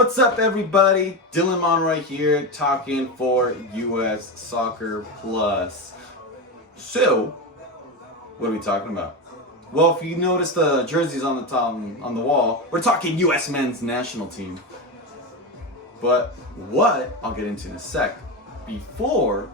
What's up, everybody? Dylan Monroy here, talking for US Soccer Plus. So, what are we talking about? Well, if you notice the jerseys on the top on the wall, we're talking US men's national team. But what I'll get into in a sec. Before,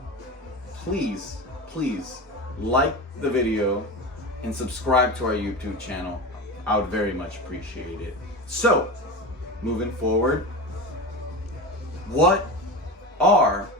please like the video and subscribe to our YouTube channel. I would very much appreciate it. So, moving forward, what are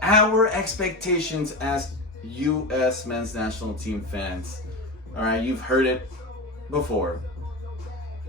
our expectations as U.S. men's national team fans? All right, you've heard it before.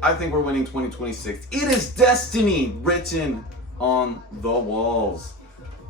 I think we're winning 2026. It is destiny written on the walls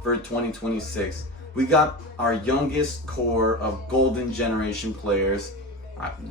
for 2026. We got our youngest core of golden generation players.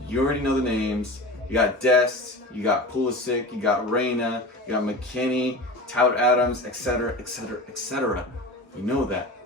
You already know the names. You got Dest, you got Pulisic, you got Reyna, you got McKennie, Tout Adams, etc., etc., etc. You know that.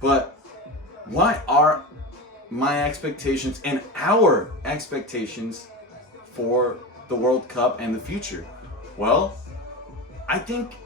But what are my expectations and our expectations for the World Cup and the future? Well, I think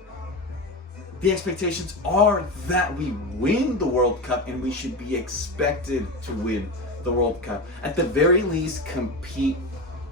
the expectations are that we win the World Cup, and we should be expected to win the World Cup. At the very least, compete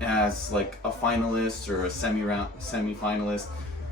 as like a finalist or a semi-finalist.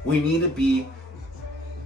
We need to be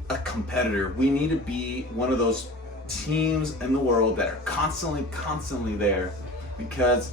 a competitor. We need to be one of those teams in the world that are constantly there. Because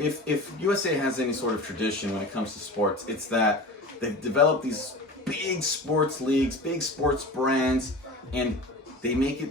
if USA has any sort of tradition when it comes to sports, it's that they've developed these big sports leagues, big sports brands, and they make it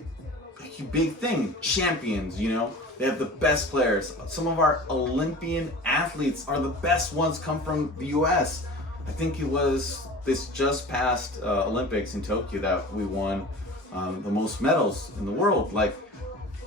a big thing. Champions, you know? They have the best players. Some of our Olympian athletes are the best ones come from the US. I think it was this just past Olympics in Tokyo that we won the most medals in the world. Like,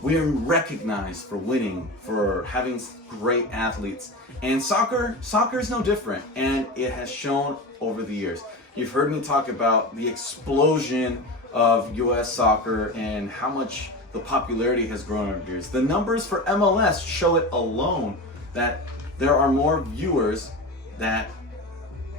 we are recognized for winning, for having great athletes. And soccer is no different, and it has shown over the years. You've heard me talk about the explosion of US soccer and how much the popularity has grown over the years. The numbers for MLS show it alone, that there are more viewers that,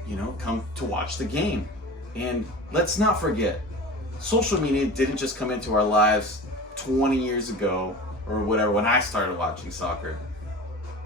you know, come to watch the game. And let's not forget, social media didn't just come into our lives 20 years ago or whatever when I started watching soccer.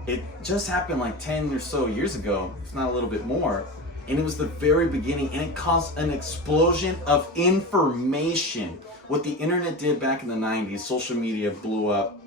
It just happened like 10 or so years ago, if not a little bit more. And it was the very beginning, and it caused an explosion of information. What the internet did back in the 90s, social media blew up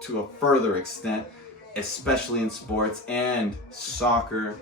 to a further extent, especially in sports and soccer,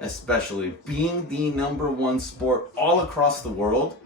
especially. Being the #1 sport all across the world,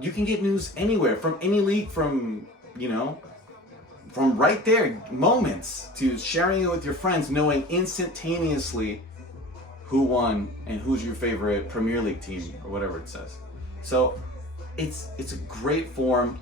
you can get news anywhere, from any league, from, you know, from right there, moments, to sharing it with your friends, knowing instantaneously who won and who's your favorite Premier League team or whatever it says. So it's a great form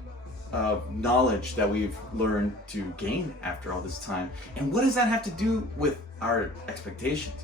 of knowledge that we've learned to gain after all this time. And what does that have to do with our expectations?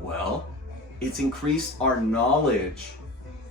Well, it's increased our knowledge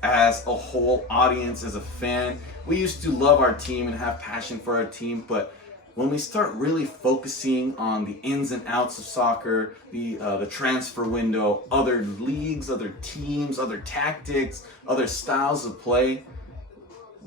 as a whole audience, as a fan. We used to love our team and have passion for our team, but when we start really focusing on the ins and outs of soccer, the transfer window, other leagues, other teams, other tactics, other styles of play,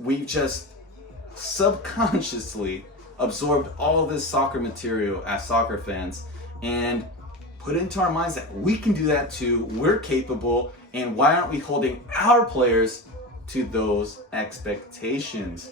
we've just subconsciously absorbed all this soccer material as soccer fans and put into our minds that we can do that too, we're capable, and why aren't we holding our players to those expectations?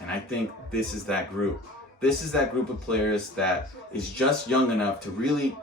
And I think this is that group. This is that group of players that is just young enough to really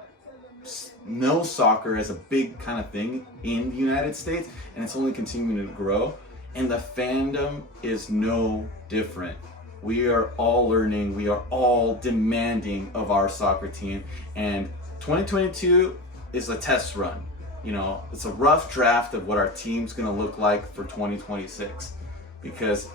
know soccer as a big kind of thing in the United States, and it's only continuing to grow. And the fandom is no different. We are all learning, we are all demanding of our soccer team, and 2022 is a test run. You know, it's a rough draft of what our team's gonna look like for 2026, because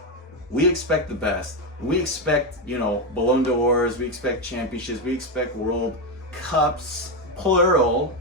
we expect the best. We expect, you know, Ballon d'Ors, we expect championships, we expect World Cups, plural,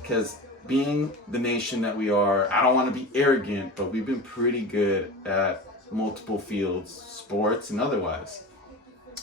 because being the nation that we are, I don't want to be arrogant, but we've been pretty good at multiple fields, sports and otherwise.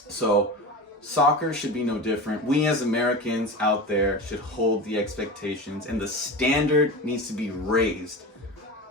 So soccer should be no different. We as Americans out there should hold the expectations, and the standard needs to be raised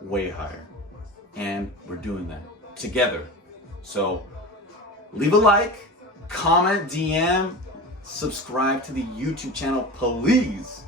way higher. And we're doing that together. So leave a like, comment, DM, subscribe to the YouTube channel, please.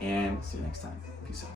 And see you next time. Peace out.